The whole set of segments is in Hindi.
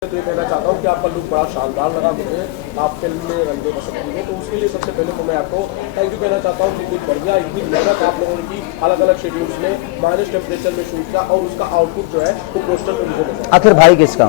तो ये कहना चाहता हूँ कि आपका लुक बड़ा शानदार लगा मुझे, आप फिल्म में रंगे बसंती में, तो उसके लिए सबसे पहले तो मैं आपको थैंक यू कहना चाहता हूँ कि इतनी बढ़िया, इतनी मेहनत आप लोगों ने की, अलग अलग शेड्यूल्स में माइनस टेम्परेचर में शूट किया और उसका आउटपुट जो है वो पोस्टर पे मुझे नजर आखिर भाई किसका?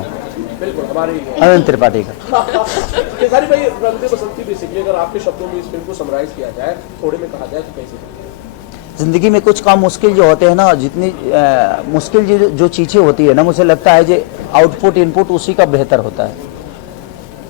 बिल्कुल हमारे अनंत त्रिपाठी का। केसारी भाई, रंगे बसंती बेसिकली अगर आपके शब्दों में इस फिल्म को समराइज किया जाए, थोड़े में कहा जाए तो कैसे? ज़िंदगी में कुछ काम मुश्किल जो होते हैं ना, जितनी मुश्किल जो चीज़ें होती है ना, मुझे लगता है जो आउटपुट इनपुट उसी का बेहतर होता है,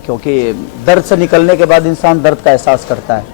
क्योंकि दर्द से निकलने के बाद इंसान दर्द का एहसास करता है।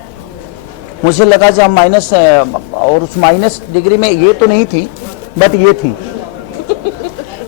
मुझे लगा जब माइनस, और उस माइनस डिग्री में ये तो नहीं थी, बट ये थी।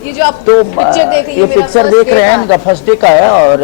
ये जो आप तो पिक्चर देख रही ये पिक्चर देख रहे हैं, इनका फर्स्ट डे का है, और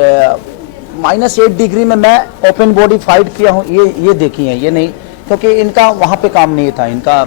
-8 डिग्री में मैं ओपन बॉडी फाइट किया हूँ, ये देखी है, ये नहीं, क्योंकि इनका वहाँ पे काम नहीं था, इनका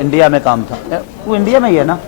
इंडिया में काम था। वो इंडिया में ही है ना?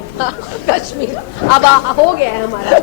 कश्मीर अब हो गया है हमारा।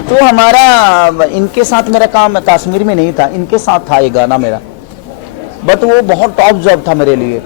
तो हमारा इनके साथ मेरा काम कश्मीर में नहीं था, इनके साथ था ये गाना मेरा, बट वो बहुत टॉप जॉब था मेरे लिए।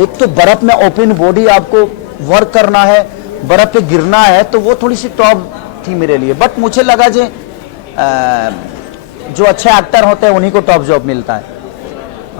एक तो बर्फ में ओपन बॉडी आपको वर्क करना है, बर्फ पे गिरना है, तो वो थोड़ी सी टॉप थी मेरे लिए। बट मुझे लगा जो अच्छे एक्टर होते हैं उन्हीं को टॉप जॉब मिलता है,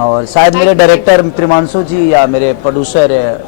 और शायद मेरे डायरेक्टर त्रिमांशु जी या मेरे प्रोड्यूसर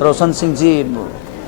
रोशन सिंह जी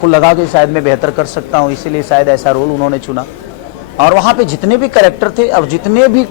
को लगा कि शायद मैं बेहतर कर सकता हूँ, इसीलिए शायद ऐसा रोल उन्होंने चुना। और वहाँ पे जितने भी कैरेक्टर थे और जितने भी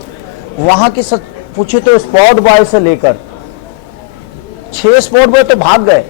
वहाँ के पूछे तो स्पॉट बॉय से लेकर 6 स्पॉट बॉय तो भाग गए,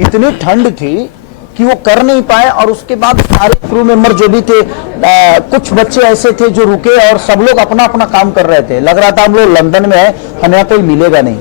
इतनी ठंड थी कि वो कर नहीं पाए। और उसके बाद सारे क्रू मेंबर जो भी थे, कुछ बच्चे ऐसे थे जो रुके और सब लोग अपना अपना काम कर रहे थे। लग रहा था हम लोग लंदन में है, हमें यहाँ कोई मिलेगा नहीं।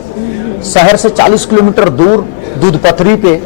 शहर से 40 किलोमीटर दूर दूध पथरी पे,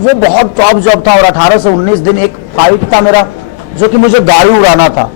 वो बहुत टॉप जॉब था। और 18 से 19 दिन एक फाइट था मेरा, जो कि मुझे गाड़ी उड़ाना था।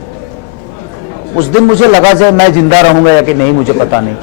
उस दिन मुझे लगा जाए मैं जिंदा रहूंगा या कि नहीं, मुझे पता नहीं,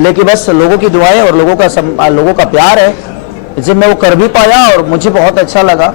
लेकिन बस लोगों की दुआएं और लोगों का प्यार है, जब मैं वो कर भी पाया और मुझे बहुत अच्छा लगा।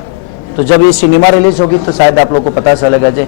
तो जब ये सिनेमा रिलीज होगी तो शायद आप लोगों को पता चलेगा जो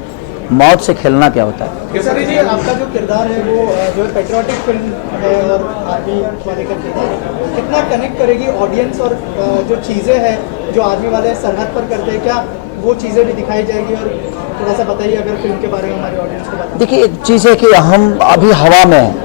मौत से खेलना क्या होता है। केसरी जी, आपका जो किरदार है वो जो पेट्रियोटिक फिल्म है और आर्मी वाले का किरदार है, कितना कनेक्ट करेगी ऑडियंस, और जो चीज़ें हैं जो आर्मी वाले सरहद पर करते हैं, क्या वो चीज़ें भी दिखाई जाएगी? और थोड़ा सा बताइए अगर फिल्म के बारे में हमारी ऑडियंस को बताइए। देखिए, एक चीज़ है कि हम अभी हवा में हैं,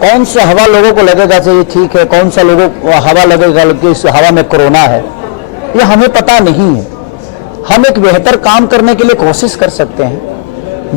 कौन सा हवा लोगों को लगेगा चाहिए ठीक है, कौन सा लोगों को हवा लगेगा कि इस हवा में कोरोना है, ये हमें पता नहीं है। हम एक बेहतर काम करने के लिए कोशिश कर सकते हैं,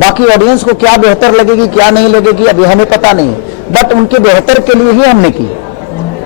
बाकी ऑडियंस को क्या बेहतर लगेगी क्या नहीं लगेगी अभी हमें पता नहीं है, बट उनके बेहतर के लिए ही हमने की।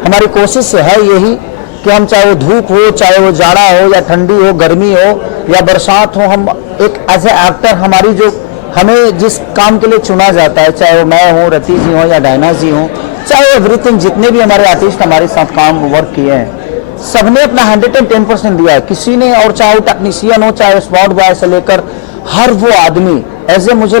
हमारी कोशिश है यही कि हम, चाहे वो धूप हो, चाहे वो जाड़ा हो या ठंडी हो, गर्मी हो या बरसात हो, हम एक एज ए एक्टर हमारी जो हमें जिस काम के लिए चुना जाता है, चाहे वो मैं हूँ, रति जी हो या डायना जी हो, चाहे एवरीथिंग, जितने भी हमारे आर्टिस्ट हमारे साथ काम वर्क किए हैं, सबने अपना 110% दिया है। किसी ने, और चाहे वो टेक्नीशियन हो, चाहे स्पॉट बॉय से लेकर हर वो आदमी, ऐसे मुझे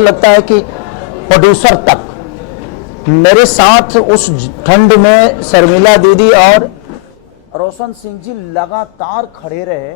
लगता है कि प्रोड्यूसर तक मेरे साथ उस ठंड में शर्मिला दीदी और रोशन सिंह जी लगातार खड़े रहे।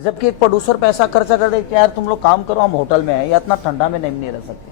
जबकि एक प्रोड्यूसर पैसा खर्चा कर दे कि यार तुम लोग काम करो, हम होटल में हैं या इतना ठंडा में नहीं रह सकते,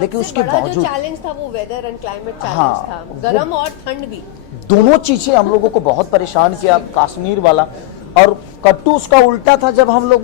लेकिन उसके बावजूद चैलेंज था वो वेदर एंड क्लाइमेट चैलेंज हाँ, था, गर्म और ठंड भी, दोनों चीजें हम लोगों को बहुत परेशान किया। कश्मीर वाला और कट्टू उसका उल्टा था, जब हम लोग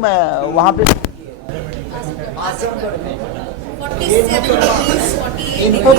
वहां पे इनको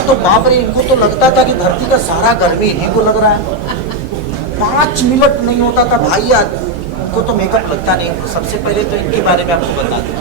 तो बाप रे, इनको तो लगता था कि धरती का सारा गर्मी इन्हीं को लग रहा है। 5 मिनट नहीं होता था भाई यार, इनको तो मेकअप लगता नहीं। सबसे पहले तो इनके बारे में आपको बता दें,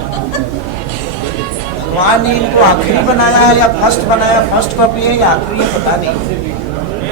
भगवान ने इनको आखिरी बनाया है या फर्स्ट बनाया, फर्स्ट कॉपी है या आखिरी है पता नहीं।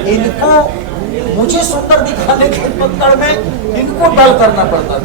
इनको मुझे सुंदर दिखाने के पकड़ में इनको डल करना पड़ता था।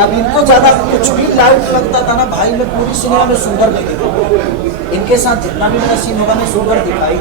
अब इनको ज्यादा कुछ भी लाइट लगता था ना भाई, मैं पूरी सिनेमा में सुंदर नहीं दिखा। इनके साथ जितना भी मेरा सीन होगा मैं सुंदर दिखाई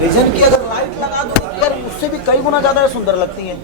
रीजन की, अगर लाइट लगा दो अगर उससे भी कई गुना ज्यादा सुंदर लगती है।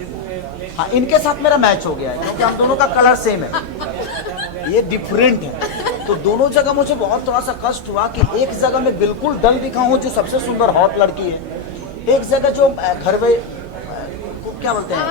हाँ, इनके साथ मेरा मैच हो गया है क्योंकि हम दोनों का कलर सेम है, ये डिफरेंट है। तो दोनों जगह मुझे बहुत थोड़ा सा कष्ट हुआ कि एक जगह में बिल्कुल डल दिखा हूँ जो सबसे सुंदर हॉट लड़की है, एक जगह जो घर में क्या बोलते हैं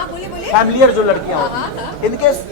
फैमिलियर जो लड़कियां होती हैं,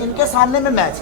इनके सामने में मैच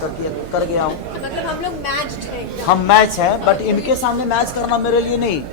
कर गया हूँ। मतलब हम लोग मैच्ड हैं, हम मैच हैं, बट इनके सामने मैच करना मेरे लिए नहीं,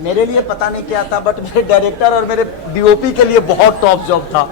मेरे लिए पता नहीं क्या था, बट मेरे डायरेक्टर और मेरे डीओपी के लिए बहुत टॉप जॉब था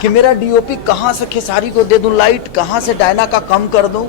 कि मेरा डीओपी कहाँ से खेसारी को दे दूं लाइट, कहाँ से डायना का कम कर दूं,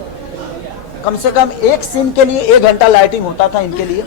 कम से कम एक सीन के लिए 1 घंटा लाइटिंग होता था इनके लिए,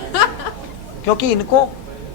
क्योंकि इनको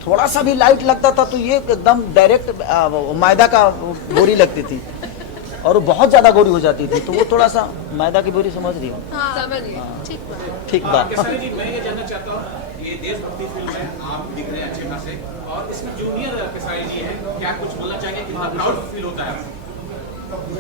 थोड़ा सा भी लाइट लगता था तो ये एकदम डायरेक्ट मैदा का बोरी लगती थी और वो बहुत ज्यादा गोरी हो जाती थी, तो वो थोड़ा सा मैदा की बोरी समझ रही हो। समझ गए, ठीक बात। ठीक बात। केसारी जी, मैं ये जानना चाहता हूँ, ये देशभक्ति फिल्म है, आप दिख रहे हैं अच्छे खासे, और इसमें जूनियर केसारी जी हैं, क्या कुछ बोलना चाहेंगे कि प्राउड फील होता है?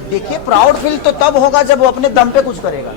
देखिए, प्राउड फील तो तब होगा जब वो अपने दम पे कुछ करेगा।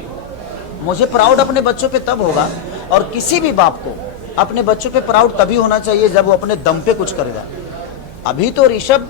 मुझे प्राउड अपने बच्चों पे तब होगा, और किसी भी बाप को अपने बच्चों पे प्राउड तभी होना चाहिए जब वो अपने दम पे कुछ करेगा। अभी तो ऋषभ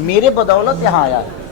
मेरे बदौलत यहाँ आया है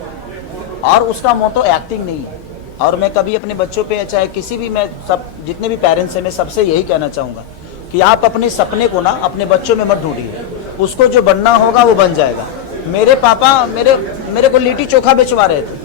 और उसका मोटो एक्टिंग नहीं है, और मैं कभी अपने बच्चों पे चाहे किसी भी, मैं सब जितने भी पेरेंट्स हैं मैं सबसे यही कहना चाहूँगा कि आप अपने सपने को ना अपने बच्चों में मत ढूंढिए, उसको जो बनना होगा वो बन जाएगा। मेरे पापा मेरे को लिट्टी चोखा बेचवा रहे थे,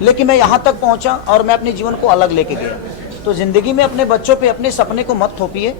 लेकिन मैं यहाँ तक पहुँचा और मैं अपने जीवन को अलग लेके गया। तो जिंदगी में अपने बच्चों पे अपने सपने को मत थोपिए,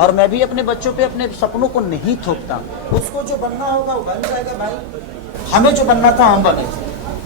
और मैं भी अपने बच्चों पे अपने सपनों को नहीं थोपता। उसको जो बनना होगा वो बन जाएगा भाई। हमें जो बनना था हम बने,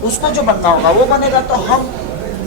उसको जो बनना होगा वो बनेगा। तो हम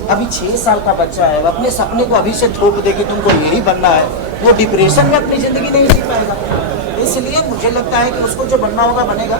अभी 6 साल का बच्चा है, वो अपने सपने को अभी से थोप दे कि तुमको यही बनना है, वो डिप्रेशन में अपनी जिंदगी नहीं जी पाएगा। इसलिए मुझे लगता है कि उसको जो बनना होगा बनेगा।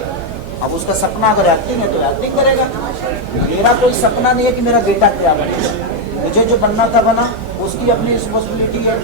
अब उसका सपना अगर एक्टिंग है तो एक्टिंग करेगा। मेरा कोई सपना नहीं है कि मेरा बेटा क्या बने, मुझे जो बनना था बना, उसकी अपनी रिस्पॉन्सिबिलिटी है,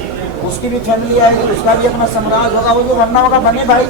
उसकी भी फैमिली आएगी, उसका भी अपना साम्राज्य होगा, वो जो बनना होगा बने भाई।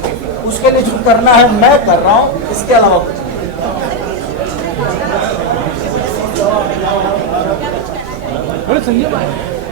उसके लिए जो करना है मैं कर रहा हूँ, इसके अलावा कुछ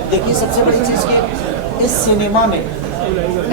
देखिए, सबसे बड़ी चीज़ कि इस सिनेमा में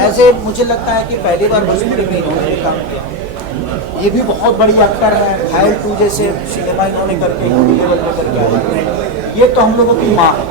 ऐसे मुझे लगता है कि पहली बार भोजपुरी में इन्होंने काम किया। ये भी बहुत बड़ी एक्टर है, घायल 2 जैसे सिनेमा इन्होंने करके लेवल पर करके आया। ये तो हम लोगों की माँ है।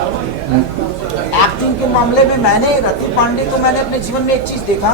एक्टिंग के मामले में मैंने रति पांडे को मैंने अपने जीवन में एक चीज़ देखा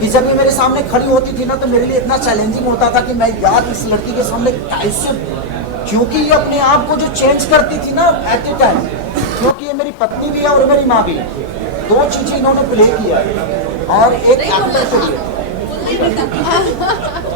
कि जब ये मेरे सामने खड़ी होती थी ना, तो मेरे लिए इतना चैलेंजिंग होता था कि मैं यार इस लड़की के सामने कैसे, क्योंकि ये अपने आप को जो चेंज करती थी ना एट ए टाइम, क्योंकि ये मेरी पत्नी भी है और मेरी माँ भी है, 2 चीजें इन्होंने प्ले किया है। और एक एक्टर के लिए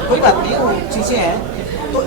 कोई बात नहीं, वो चीजें हैं। तो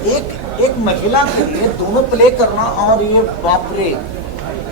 एक महिला के लिए दोनों प्ले करना, और ये बाप रे,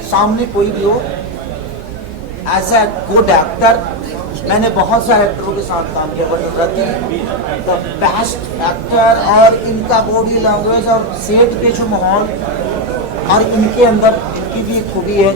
सामने कोई भी हो, एज ए गुड एक्टर मैंने बहुत सारे एक्टरों के साथ काम किया, but Rati the best actor. और इनका बॉडी लैंग्वेज और सेट पे जो माहौल, और इनके अंदर इनकी भी एक खूबी है,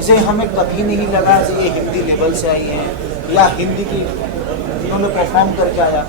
इसे हमें कभी नहीं लगा कि ये हिंदी लेवल से आई हैं या हिंदी की इन्होंने परफॉर्म करके आया।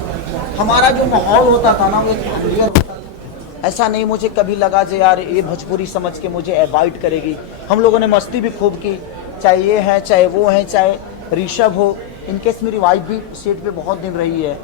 हमारा जो माहौल होता था ना वो एक क्लियर होता था, ऐसा नहीं मुझे कभी लगा कि यार ये भोजपुरी समझ के मुझे अवॉइड करेगी। हम लोगों ने मस्ती भी खूब की, चाहे ये है चाहे वो है, चाहे ऋषभ हो, इनकेस मेरी वाइफ भी सेट पे बहुत दिन रही है,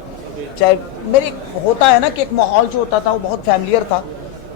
चाहे मेरी होता है ना कि एक माहौल जो होता था वो बहुत फैमिलियर था,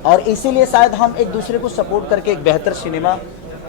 और इसीलिए शायद हम एक दूसरे को सपोर्ट करके एक बेहतर सिनेमा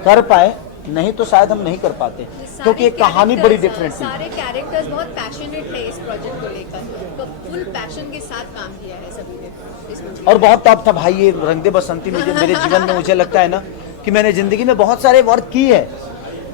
कर पाए, नहीं तो शायद हम नहीं कर पाते, क्योंकि एक कहानी बड़ी डिफरेंट थी। सारे कैरेक्टर्स बहुत पैशनेट है इस प्रोजेक्ट को लेकर, तो फुल पैशन के साथ काम किया है सभी ने, और बहुत टॉप था भाई ये रंग दे बसंती में। मेरे जीवन में मुझे लगता है ना कि मैंने जिंदगी में बहुत सारे वर्क की है,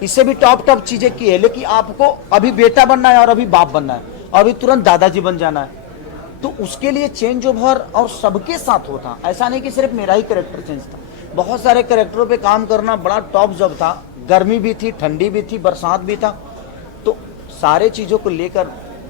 इससे भी टॉप चीजें की है, लेकिन आपको अभी बेटा बनना है और अभी बाप बनना है और अभी तुरंत दादाजी बन जाना है, तो उसके लिए चेंज ओवर और सबके साथ होता। ऐसा नहीं कि सिर्फ मेरा ही कैरेक्टर चेंज था, बहुत सारे कैरेक्टरों पे काम करना बड़ा टॉप जॉब था। गर्मी भी थी, ठंडी भी थी, बरसात भी था, तो सारे चीज़ों को लेकर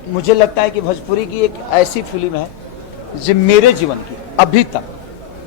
मुझे लगता है कि भोजपुरी की एक ऐसी फिल्म है जो मेरे जीवन की अभी तक,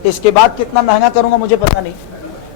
इसके बाद कितना महंगा करूँगा मुझे पता नहीं,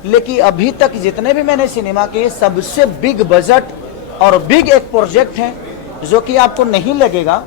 लेकिन अभी तक जितने भी मैंने सिनेमा के सबसे बिग बजट और बिग एक प्रोजेक्ट है, जो कि आपको नहीं लगेगा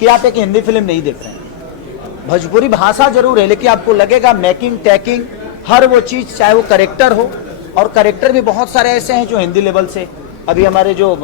कि आप एक हिंदी फिल्म नहीं देख रहे हैं। भोजपुरी भाषा जरूर है, लेकिन आपको लगेगा मेकिंग टेकिंग हर वो चीज़, चाहे वो करेक्टर हो, और करेक्टर भी बहुत सारे ऐसे हैं जो हिंदी लेवल से। अभी हमारे जो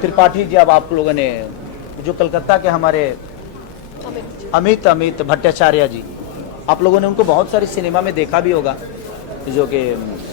त्रिपाठी जी, अब आप लोगों ने जो कलकत्ता के हमारे अमित भट्टाचार्य जी, आप लोगों ने उनको बहुत सारी सिनेमा में देखा भी होगा, जो कि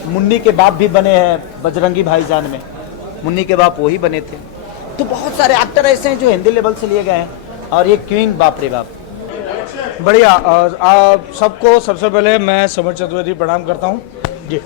मुन्नी के बाप भी बने हैं बजरंगी भाईजान में, मुन्नी के बाप वही बने थे। तो बहुत सारे एक्टर ऐसे हैं जो हिंदी लेवल से लिए गए हैं, और ये क्वीन बाप रे बाप। बढ़िया। आप सबको सबसे पहले मैं समर चतुर्वेदी प्रणाम करता हूँ जी।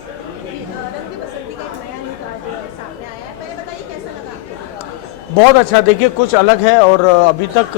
बहुत अच्छा, देखिए कुछ अलग है, और अभी तक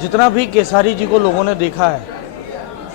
जितना भी केसारी जी को लोगों ने देखा है,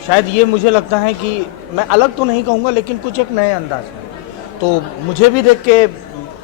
शायद ये मुझे लगता है कि मैं अलग तो नहीं कहूँगा, लेकिन कुछ एक नए अंदाज में, तो मुझे भी देख के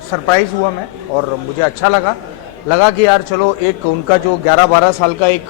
सरप्राइज हुआ मैं, और मुझे अच्छा लगा कि यार चलो एक उनका जो 11-12 साल का एक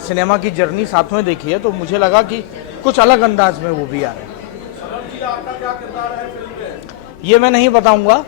सिनेमा की जर्नी साथ में देखी है, तो मुझे लगा कि कुछ अलग अंदाज में वो भी आ रहे हैं। सनम जी, आपका क्या किरदार है फिल्म में? ये मैं नहीं बताऊंगा,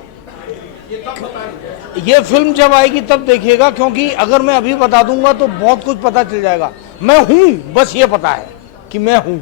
ये कब बताएंगे? ये फिल्म जब आएगी तब देखिएगा, क्योंकि अगर मैं अभी बता दूंगा तो बहुत कुछ पता चल जाएगा। मैं हूं, बस ये पता है कि मैं हूं।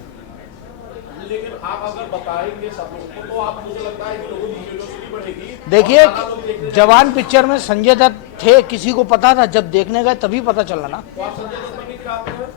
लेकिन आप अगर बताएंगे सब लोगों को तो आप, मुझे लगता है कि लोगों की क्यूरियोसिटी बढ़ेगी। देखिए, जवान पिक्चर में संजय दत्त थे, किसी को पता था? जब देखने गए तभी पता चला ना। तो आप संजय दत्त बनने की चाहते हैं?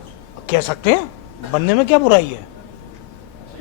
कह सकते हैं, बनने में क्या बुराई है?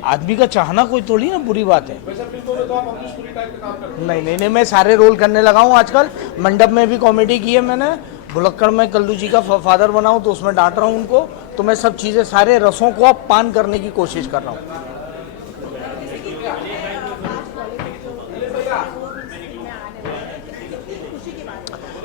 आदमी का चाहना कोई थोड़ी ना बुरी बात है। वैसे फिल्मों में तो आप अपनी स्टोरी टाइप का काम करते हैं। नहीं, मैं सारे रोल करने लगा हूँ आजकल। मंडप में भी कॉमेडी की है मैंने, भुलक्कड़ में कल्लू जी का फादर बना हूँ तो उसमें डांट रहा हूँ उनको। तो मैं सब चीज़ें, सारे रसों को अब पान करने की कोशिश कर रहा हूँ।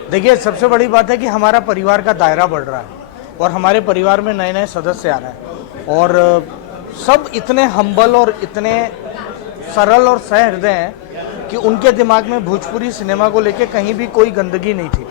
देखिए, सबसे बड़ी बात है कि हमारा परिवार का दायरा बढ़ रहा है और हमारे परिवार में नए नए सदस्य आ रहे हैं, और सब इतने हम्बल और इतने सरल और सहृदय हैं कि उनके दिमाग में भोजपुरी सिनेमा को लेके कहीं भी कोई गंदगी नहीं थी।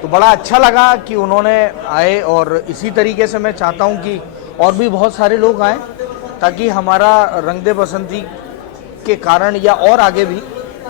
तो बड़ा अच्छा लगा कि उन्होंने आए, और इसी तरीके से मैं चाहता हूं कि और भी बहुत सारे लोग आएँ, ताकि हमारा रंग दे बसंती के कारण या और आगे भी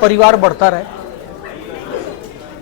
परिवार बढ़ता रहे।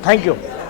Thank you.